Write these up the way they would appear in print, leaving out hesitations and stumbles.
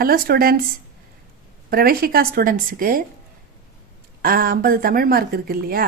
Hello students, பிரவேசிகா ஸ்டூடெண்ட்ஸுக்கு 50 Tamil mark இருக்கு இல்லையா?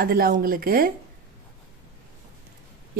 அதில் அவங்களுக்கு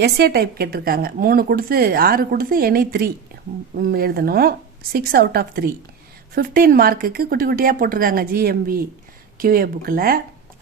எஸ்ஏ டைப் கேட்டிருக்காங்க. 3 கொடுத்து 6 கொடுத்து எனி 3 எழுதணும். 6 அவுட் ஆஃப் 3. 15 மார்க்குக்கு குட்டி குட்டியாக போட்டிருக்காங்க ஜிஎம்பி கியூஏ புக்கில்.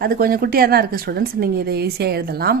அது கொஞ்சம் குட்டியாக தான் இருக்குது ஸ்டூடெண்ட்ஸ். நீங்கள் இதை ஈஸியாக எழுதலாம்.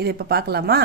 இதை இப்போ பார்க்கலாமா?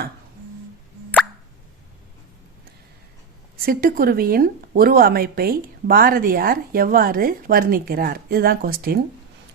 சிட்டுக்குருவியின் உருவ அமைப்பை பாரதியார் எவ்வாறு வர்ணிக்கிறார்? இதுதான் கொஸ்டின்.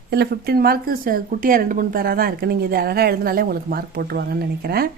இதில் 15 மார்க்கு குட்டியாக 2-3 பேராக தான் இருக்குது. நீங்கள் இதை அழகாக எழுதினாலே உங்களுக்கு மார்க் போட்டுருவாங்கன்னு நினைக்கிறேன்.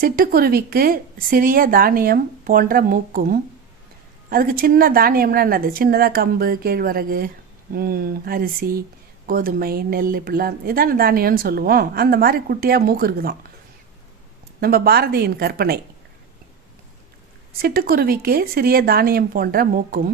சிட்டுக்குருவிக்கு சிறிய தானியம் போன்ற மூக்கும், அதுக்கு சின்ன தானியம்னா என்னது? சின்னதாக கம்பு, கேழ்வரகு, அரிசி, கோதுமை, நெல், இப்படிலாம் இதான தானியம்னு சொல்லுவோம். அந்த மாதிரி குட்டியாக மூக்கு இருக்குதான் நம்ம பாரதியின் கற்பனை. சிட்டுக்குருவிக்கு சிறிய தானியம் போன்ற மூக்கும்,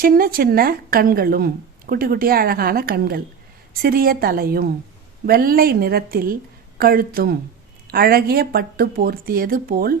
சின்ன சின்ன கண்களும், குட்டி குட்டியாக அழகான கண்கள், சிறிய தலையும், வெள்ளை நிறத்தில் கழுத்தும், அழகிய பட்டு போர்த்தியது போல்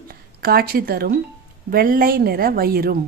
காட்சி தரும் வெள்ளை நிற வயிறும்,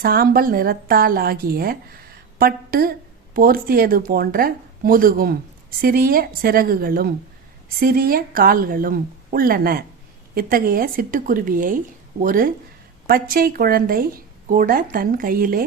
சாம்பல் நிறத்தாலாகிய பட்டு போர்த்தியது போன்ற முதுகும், சிறிய சிறகுகளும் சிறிய கால்களும் உள்ளன. இத்தகைய சிட்டுக்குருவியை ஒரு பச்சை குழந்தை கூட தன் கையிலே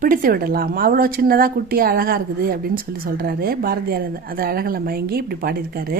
பிடித்து விடலாம். அவ்வளோ சின்னதாக குட்டியாக அழகாக இருக்குது அப்படின்னு சொல்கிறாரு பாரதியார். அதை அழகில் மயங்கி இப்படி பாடியிருக்காரு.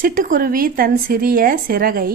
சிட்டுக்குருவி தன் சிறிய சிறகை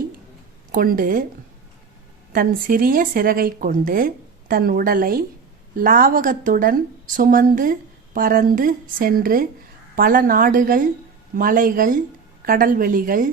கொண்டு தன் உடலை லாவகத்துடன் சுமந்து பறந்து சென்று பல நாடுகள், மலைகள், கடல்வெளிகள்,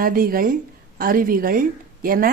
நதிகள், அருவிகள் என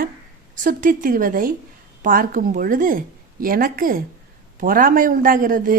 சுற்றித் திரிவதை பார்க்கும் பொழுது எனக்கு பொறாமை உண்டாகிறது.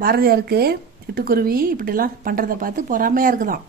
பாரதியாருக்கு சிட்டுக்குருவி இப்படிலாம் பண்ணுறதை பார்த்து பொறாமையாக இருக்குதான்.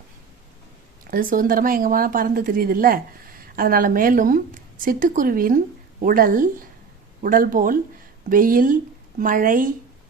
அது சுதந்திரமாக எங்கே வேணால் பறந்து தெரியுது இல்லை? அதனால் மேலும் சிட்டுக்குருவின் உடல் போல் வெயில், மழை,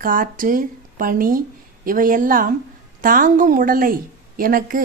காற்று, பனி இவையெல்லாம் தாங்கும் உடலை எனக்கு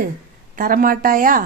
தரமாட்டாயா?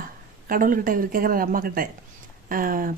கடவுள்கிட்ட இவர் கேட்குறாரு, அம்மா கிட்ட,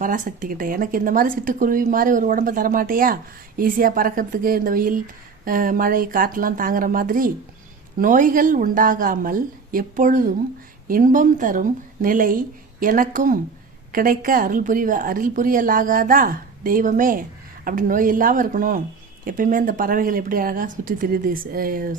பராசக்தி கிட்ட. எனக்கு இந்த மாதிரி சிட்டுக்குருவி மாதிரி ஒரு உடம்பை தரமாட்டேயா? ஈஸியாக பறக்கிறதுக்கு இந்த வெயில், மழை, காற்றெலாம் தாங்குற மாதிரி. நோய்கள் உண்டாகாமல் எப்பொழுதும் இன்பம் தரும் நிலை எனக்கும் கிடைக்க அருள் புரியலாகாதா தெய்வமே? அப்படி நோய் இல்லாமல் இருக்கணும். எப்பயுமே இந்த பறவைகள் எப்படி அழகாக சுற்றி திரியுது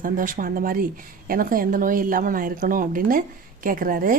சந்தோஷமாக, அந்த மாதிரி எனக்கும் எந்த நோயும் இல்லாமல் நான் இருக்கணும் அப்படின்னு கேட்குறாரு.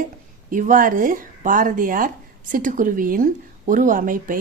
இவ்வாறு பாரதியார் சிட்டுக்குருவியின் உருவ அமைப்பை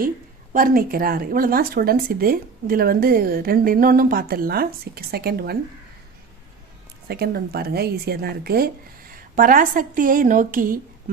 வர்ணிக்கிறார். இவ்வளோதான் ஸ்டூடெண்ட்ஸ். இதில் இன்னொன்றும் பார்த்துடலாம். செகண்ட் ஒன் பாருங்கள், ஈஸியாக தான் இருக்குது. பராசக்தியை நோக்கி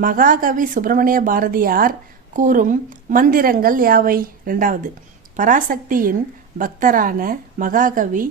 மகாகவி சுப்பிரமணிய பாரதியார் கூறும் மந்திரங்கள் யாவை? 2வது, பராசக்தியின் பக்தரான மகாகவி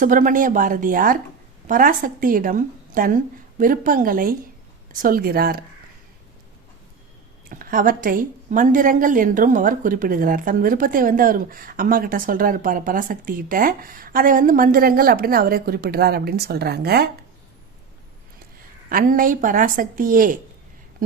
சுப்பிரமணிய பாரதியார் பராசக்தியிடம் தன் விருப்பங்களை சொல்கிறார். அவற்றை மந்திரங்கள் என்றும் அவர் குறிப்பிடுகிறார். தன் விருப்பத்தை அவர் அம்மா கிட்ட சொல்றாரு, பராசக்தி கிட்ட. அதை மந்திரங்கள் அப்படின்னு அவரே குறிப்பிடுறார் அப்படின்னு சொல்றாங்க. அன்னை பராசக்தியே,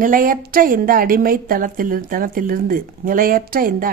நிலையற்ற இந்த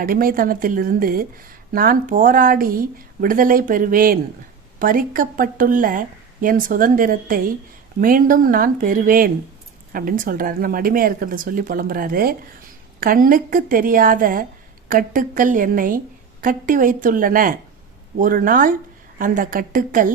அடிமைத்தனத்திலிருந்து நான் போராடி விடுதலை பெறுவேன். பறிக்கப்பட்டுள்ள என் சுதந்திரத்தை மீண்டும் நான் பெறுவேன் அப்படின்னு சொல்கிறாரு. நம்ம அடிமையாக இருக்கிறத சொல்லி புலம்புறாரு. கண்ணுக்கு தெரியாத கட்டுக்கள் என்னை கட்டி வைத்துள்ளன. ஒரு நாள் அந்த கட்டுக்கள்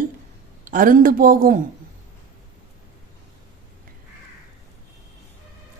அருந்து போகும்.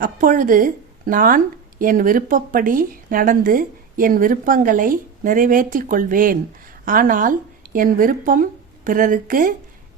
அப்பொழுது நான் என் விருப்பப்படி நடந்து என் விருப்பங்களை நிறைவேற்றிக் கொள்வேன். ஆனால் என் விருப்பம் பிறருக்கு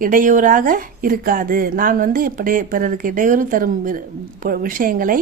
இடையூறாக இருக்காது. நான் பிறருக்கு இடையூறு தரும் விஷயங்களை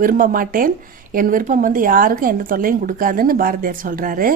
விரும்ப மாட்டேன். என் விருப்பம் யாருக்கும் எந்த தொல்லையும் கொடுக்காதுன்னு பாரதியார் சொல்கிறாரு.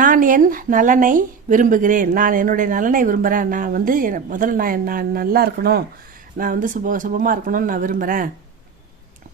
நான் என் நலனை விரும்புகிறேன். நான் என்னுடைய நலனை விரும்புகிறேன். நான் முதல்ல நான் நல்லா இருக்கணும், நான் சுபமாக இருக்கணும்னு நான் விரும்புகிறேன்.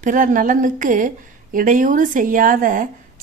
பிறர் நலனுக்கு இடையூறு செய்யாத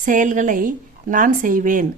செயல்களை நான் செய்வேன்.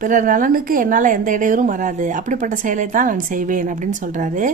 பிறர் நலனுக்கு என்னால் எந்த இடையூறும் வராது. அப்படிப்பட்ட செயலை தான் நான் செய்வேன் அப்படின்னு சொல்கிறாரு.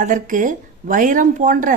அதற்கு வைரம் போன்ற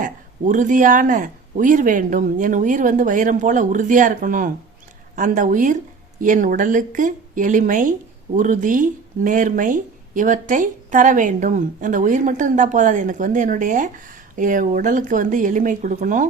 உறுதியான உயிர் வேண்டும். என் உயிர் வைரம் போல உறுதியாக இருக்கணும். அந்த உயிர் என் உடலுக்கு எளிமை, உறுதி, நேர்மை இவற்றை தர வேண்டும். அந்த உயிர் மட்டும் இருந்தால் போதாது, எனக்கு என்னுடைய உடலுக்கு எளிமை கொடுக்கணும்,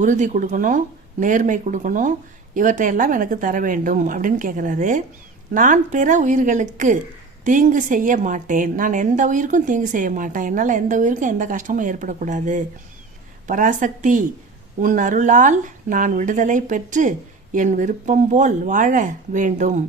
உறுதி கொடுக்கணும், நேர்மை கொடுக்கணும், இவற்றையெல்லாம் எனக்கு தர வேண்டும் அப்படின்னு கேட்குறாரு. நான் பிற உயிர்களுக்கு தீங்கு செய்ய மாட்டேன். நான் எந்த உயிருக்கும் தீங்கு செய்ய மாட்டேன். என்னால் எந்த உயிருக்கும் எந்த கஷ்டமும் ஏற்படக்கூடாது. பராசக்தி, உன் அருளால் நான் விடுதலை பெற்று என் விருப்பம் போல் வாழ வேண்டும்.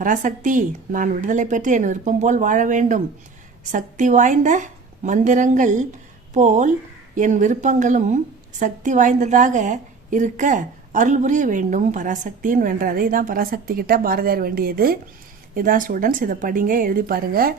பராசக்தி, நான் விடுதலை பெற்று என் விருப்பம் போல் வாழ வேண்டும். சக்தி வாய்ந்த மந்திரங்கள் போல் என் விருப்பங்களும் சக்தி வாய்ந்ததாக இருக்க அருள் புரிய வேண்டும் பராசக்தின்னு வேண்டாரு. இதான் பராசக்தி கிட்ட பாரதியார் வேண்டியது. இதான் ஸ்டூடெண்ட்ஸ், இதை படிங்க, எழுதி பாருங்கள்.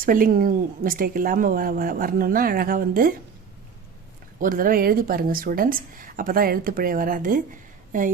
ஸ்பெல்லிங் மிஸ்டேக் இல்லாமல் வரணும்னா அழகாக ஒரு தடவை எழுதி பாருங்கள் ஸ்டூடெண்ட்ஸ். அப்போ தான் எழுத்துப்பிழை வராது.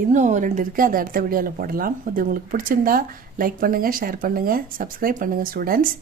இன்னும் 2 இருக்குது, அதை அடுத்த வீடியோவில் போடலாம். இது உங்களுக்கு பிடிச்சிருந்தா லைக் பண்ணுங்கள், ஷேர் பண்ணுங்கள், சப்ஸ்கிரைப் பண்ணுங்கள் ஸ்டூடெண்ட்ஸ்.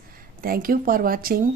தேங்க்யூ ஃபார் வாட்சிங்.